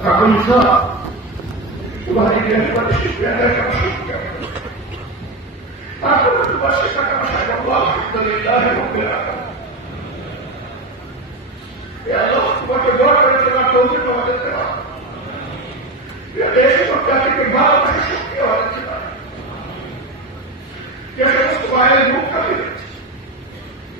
Organizar uma reunião para discutir a reconstrução. A coisa vai chegar a chegar ao lado da unidade recuperada. E a nossa batedora vai ter uma coisa para fazer pela. E a deixa uma carta que vai para resolver a hora de cidade. E essa coisa vai nunca vir.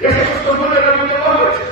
E essa coisa vai levar muito a noite.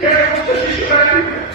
E essa coisa se chegar aqui mesmo.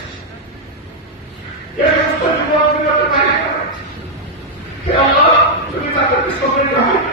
E essa coisa de volta para a mais. Que é Allah, que está resolvendo a vida.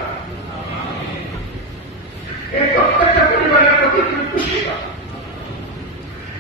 Então, essa coisa vai levar muito possível.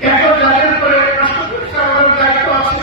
এখন যাদের করে রাষ্ট্রপতি আমার দায়িত্ব আছে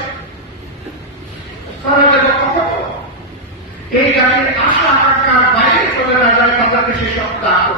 তারা যেন কখনো এই জাতির আশা আকাঙ্ক্ষার বাইরে চলে না যায় তাদেরকে সেই সব দান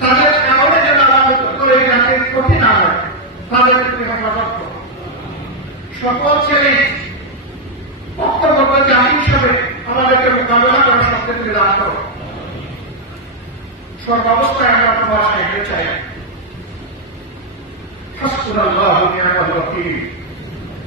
তাদের কারণে যেন আলাপিত করে এই জাতির ক্ষতি না হয় তাদেরকে তুমি হেফাজত করো। সকল ছেলে বক্তব্য জাতি হিসাবে আমাদেরকে মোকাবেলা করার শক্তি তুমি দান করো। সর্বাবস্থায় আমরা তোমার সাহায্য চাই। হাসবুনাল্লাহু ওয়া নি'মাল ওয়াকিল,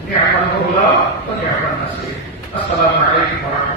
নি'মাল মাওলা ওয়া নি'মান নাসির। আসসালামু আলাইকুম ওয়া রাহমাতুল্লাহ।